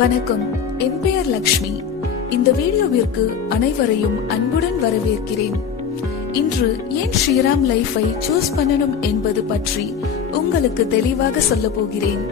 வணக்கம், என் பெயர் லக்ஷ்மி. இந்த வீடியோவிற்கு அனைவரையும் அன்புடன் வரவேற்கிறேன். இன்று ஏன் ஸ்ரீராம் லைஃபை சூஸ் பண்ணணும் என்பது பற்றி உங்களுக்கு தெளிவாக சொல்ல போகிறேன்.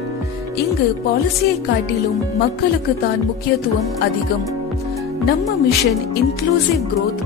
இங்கு பாலிசியை காட்டிலும் மக்களுக்கு தான் முக்கியத்துவம் அதிகம். நம்ம மிஷன் இன்க்ளூசிவ் growth.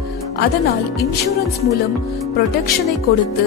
அதனால் இன்சூரன்ஸ் மூலம் ப்ரொடெக்ஷனை கொடுத்து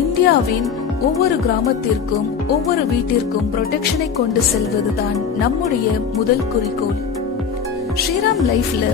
இந்தியாவின் ஒவ்வொரு கிராமத்திற்கும் ஒவ்வொரு வீட்டிற்கும் ப்ரொடெக்ஷனை கொண்டு செல்வதுதான் நம்முடைய முதல் குறிக்கோள். ஸ்ரீராம் லைஃப்ல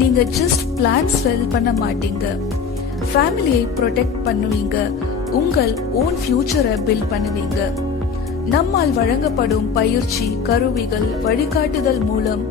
நீங்க ஜஸ்ட் பிளான்ஸ் செல் பண்ண மாட்டீங்க, ஃபேமிலியை ப்ரொடெக்ட் பண்ணுவீங்க, உங்கள் ஓன் ஃபியூச்சரை பில்ட் பண்ணுவீங்க. நம்மால் வழங்கப்படும் பயிற்சி, கருவிகள், வழிகாட்டுதல் மூலம்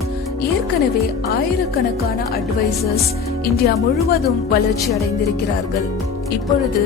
ஏற்கனவே ஆயிரக்கணக்கான அட்வைசர்ஸ் இந்தியா முழுவதும் வளர்ச்சி அடைந்திருக்கிறார்கள். இப்பொழுது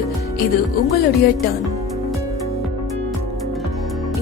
இது உங்களுடைய டர்ன்.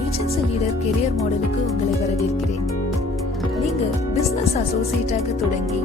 ஏஜென்சி லீடர் கெரியர் மாடலுக்கு உங்களை வரவேற்கிறேன். நீங்க பிசினஸ் அசோசியேட்டாக தொடங்கி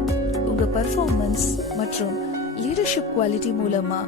உங்க பர்ஃபார்மன்ஸ் மற்றும் லீடர்ஷிப் குவாலிட்டி மூலமா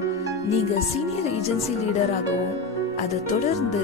நீங்க சீனியர் ஏஜென்சி லீடராகவும் அதை தொடர்ந்து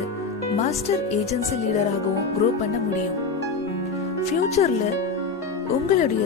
மாஸ்டர் ஏஜென்சி லீடராகவும் க்ரோ பண்ண முடியும். ஃபியூச்சர்ல உங்களுடைய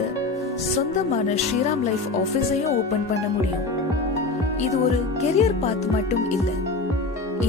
சொந்தமான ஸ்ரீராம் லைஃப் ஆபீஸையும் ஓபன் பண்ண முடியும். இது ஒரு கெரியர் பாத் மட்டும் இல்ல,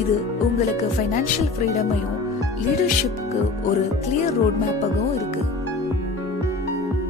இது உங்களுக்கு ஃபைனான்சியல் ஃப்ரீடமையும் லீடர்ஷிப்க்கு ஒரு கிளியர் ரோட் மேப்பாகவும் இருக்கு.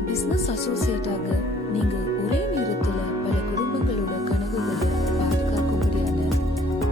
பிசினஸ் அசோசியேட்டாக நீங்க ஒரே நேரத்துல பல குடும்பங்களோட கனவுகளை பாதுகாக்கும்படியான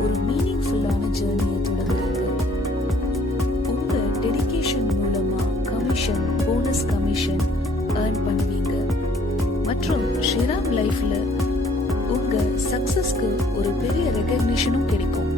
ஒரு மீனிங்ஃபுல்லான ஜர்னியை தொடங்குறீங்க. உங்க டெடிகேஷன் மூலமா கமிஷன், போனஸ் கமிஷன் ஏர்ன் பண்ணுவீங்க மற்றும் ஸ்ரீராம் லைஃப்ல உங்க சக்சஸ்க்கு ஒரு பெரிய ரெகக்னிஷனும் கிடைக்கும்.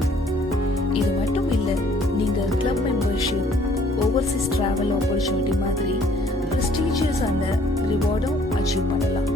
இது மட்டும் இல்ல, நீங்க club membership, Overseas travel opportunity மாதிரி பிரஸ்டீஜியஸான ரிவார்டும் அச்சீவ் பண்ணலாம்.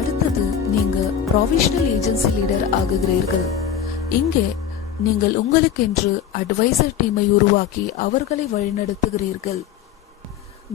அடுத்தது நீங்க ப்ரொஃபஷனல் ஏஜென்சி லீடர் ஆகுகிறீர்கள். இங்கே நீங்கள் உங்களுக்கென்று அட்வைசர் டீமை உருவாக்கி அவர்களை வழிநடத்துகிறீர்கள்.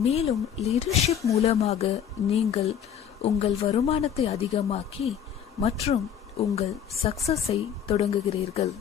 மேலும் லீடர்ஷிப் மூலமாக நீங்கள் உங்கள் வருமானத்தை அதிகமாக்கி மற்றும் உங்கள் சக்சஸை தொடங்குகிறீர்கள்.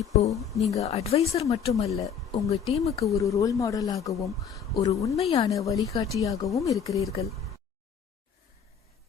இப்போ நீங்க அட்வைசர் மட்டுமல்ல, உங்க டீமுக்கு ஒரு ரோல் மாடலாகவும் ஒரு உண்மையான வழிகாட்டியாகவும் இருக்கிறீர்கள்.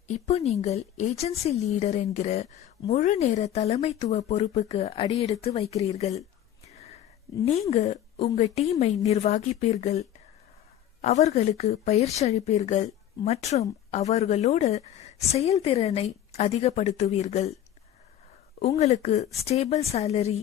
இப்போ நீங்கள் ஏஜென்சி லீடர் என்கிற முழு நேர தலைமைத்துவ பொறுப்புக்கு அடியெடுத்து வைக்கிறீர்கள். நீங்க உங்க டீமை நிர்வகிப்பீர்கள், அவர்களுக்கு பயிற்சி அளிப்பீர்கள் மற்றும் அவர்களோட செயல்திறனை அதிகப்படுத்துவீர்கள். உங்களுக்கு stable salary,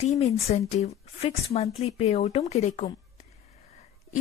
team incentive, fixed monthly pay அவுட்டும் கிடைக்கும்.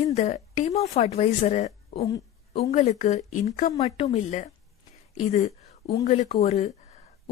இந்த டீம் ஆஃப் அட்வைசரை உங்களுக்கு இன்கம் மட்டும் இல்ல, இது உங்களுக்கு ஒரு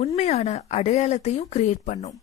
உண்மையான அடையாளத்தையும் கிரியேட் பண்ணும்.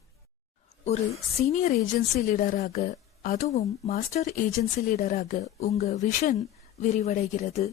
ஒரு சீனியர் ஏஜென்சி லீடராக, அதுவும் மாஸ்டர் ஏஜென்சி லீடராக உங்க விஷன் விரிவடைகிறது.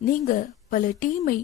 நீங்க பல டீமை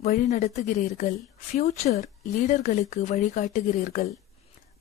வழிநடத்துகிறீர்கள், ஃபியூச்சர் லீடர்களுக்கு வழிகாட்டுகிறீர்கள்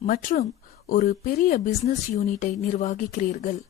மற்றும் ஒரு பெரிய பிசினஸ் யூனிட்டை நிர்வகிக்கிறீர்கள்.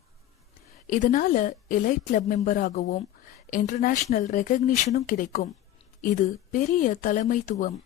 இதனால எலைட் கிளப் மெம்பராகவும் இன்டர்நேஷனல் ரெகக்னிஷனும் கிடைக்கும். இது பெரிய தலைமைத்துவம்.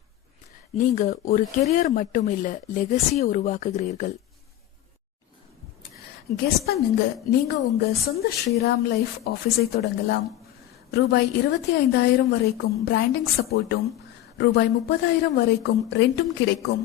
நீங்க ஒரு கெரியர் மட்டுமில்ல, லெகசியை உருவாக்குகிறீர்கள். கெஸ் பண்ணுங்க, நீங்க உங்க சொந்த ஸ்ரீராம் லைஃப் ஆபீஸை தொடங்கலாம். ரூபாய் 25,000 வரைக்கும் பிராண்டிங் சப்போர்ட்டும், ரூபாய் 30,000 வரைக்கும் ரெண்டும் கிடைக்கும்.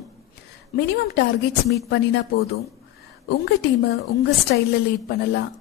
மினிமம் டார்கெட்ஸ் மீட் பண்ணினா போதும், உங்க டீமை உங்க ஸ்டைல்ல லீட் பண்ணலாம்.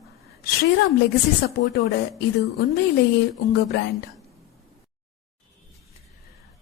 ஸ்ரீராம் லெகசி சப்போர்ட்டோட இது உண்மையிலேயே உங்க பிராண்ட்.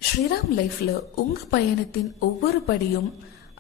ஸ்ரீராம் லைஃப்ல உங்க பயணத்தின் ஒவ்வொரு படியும்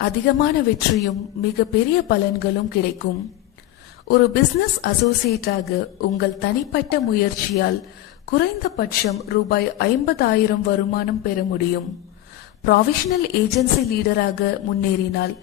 அதிகமான வெற்றியும் மிக பெரிய பலன்களும் கிடைக்கும். ஒரு பிசினஸ் அசோசியேட்டாக உங்கள் தனிப்பட்ட முயற்சியால் குறைந்தபட்சம் ரூபாய் 50,000 வருமானம் பெற முடியும். ப்ரொஃபஷனல் ஏஜென்சி லீடராக முன்னேறினால்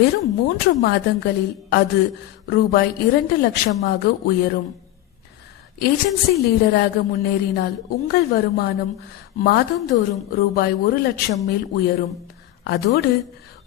வெறும் 3 மாதங்களில் அது ரூபாய் 2 லட்சமாக உயரும். ஏஜென்சி லீடராக முன்னேறினால் உங்கள் வருமானம் மாதந்தோறும் ரூபாய் 1 லட்சம் மேல் உயரும். அதோடு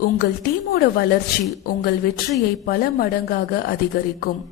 உங்கள் டீமோட வளர்ச்சி உங்கள் வெற்றியை பல மடங்காக அதிகரிக்கும்.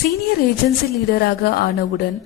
சீனியர் ஏஜென்சி லீடராக ஆனவுடன்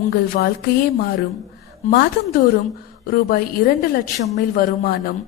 உங்கள் வாழ்க்கையே மாறும். மாதந்தோறும் ரூபாய் 2 லட்சம் மேல் வருமானம்,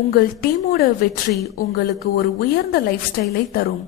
உங்கள் டீமோட வெற்றி உங்களுக்கு ஒரு உயர்ந்த லைஃப் ஸ்டைலை தரும்.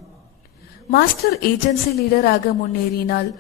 மாஸ்டர் ஏஜென்சி லீடராக முன்னேறினால்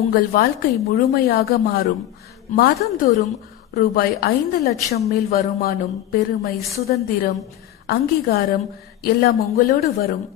உங்கள் வாழ்க்கை முழுமையாக மாறும். மாதந்தோறும் ரூபாய் 5 லட்சம் மேல் வருமானம், பெருமை, சுதந்திரம், அங்கீகாரம் எல்லாம் உங்களோடு வரும்.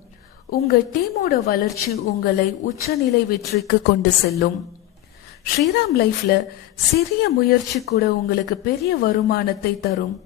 உங்க டீமோட வளர்ச்சி உங்களை உச்சநிலை வெற்றிக்கு கொண்டு செல்லும். ஸ்ரீராம் லைஃப்ல சிறிய முயற்சி கூட உங்களுக்கு பெரிய வருமானத்தை தரும்.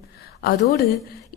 அதோடு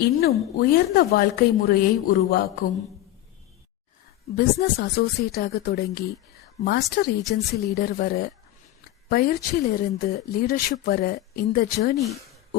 இன்னும் உயர்ந்த வாழ்க்கை முறையை உருவாக்கும். பிசினஸ் அசோசியேட்டாக தொடங்கி மாஸ்டர் ஏஜென்சி லீடர் வர, பயிற்சியிலிருந்து லீடர்ஷிப் வர இந்த ஜேர்னி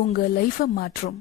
உங்க லைஃபை மாற்றும்.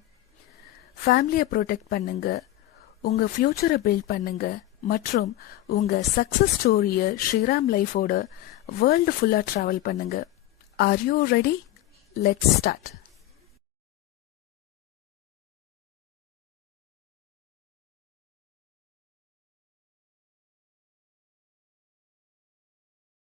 ஃபேமிலியை ப்ரொடெக்ட் பண்ணுங்க, உங்க ஃபியூச்சரை பில்ட் பண்ணுங்க மற்றும் உங்க சக்சஸ் ஸ்டோரிய ஸ்ரீராம் லைஃபோட வேர்ல்டு ஃபுல்லா டிராவல் பண்ணுங்க. Are you ready? Let's start.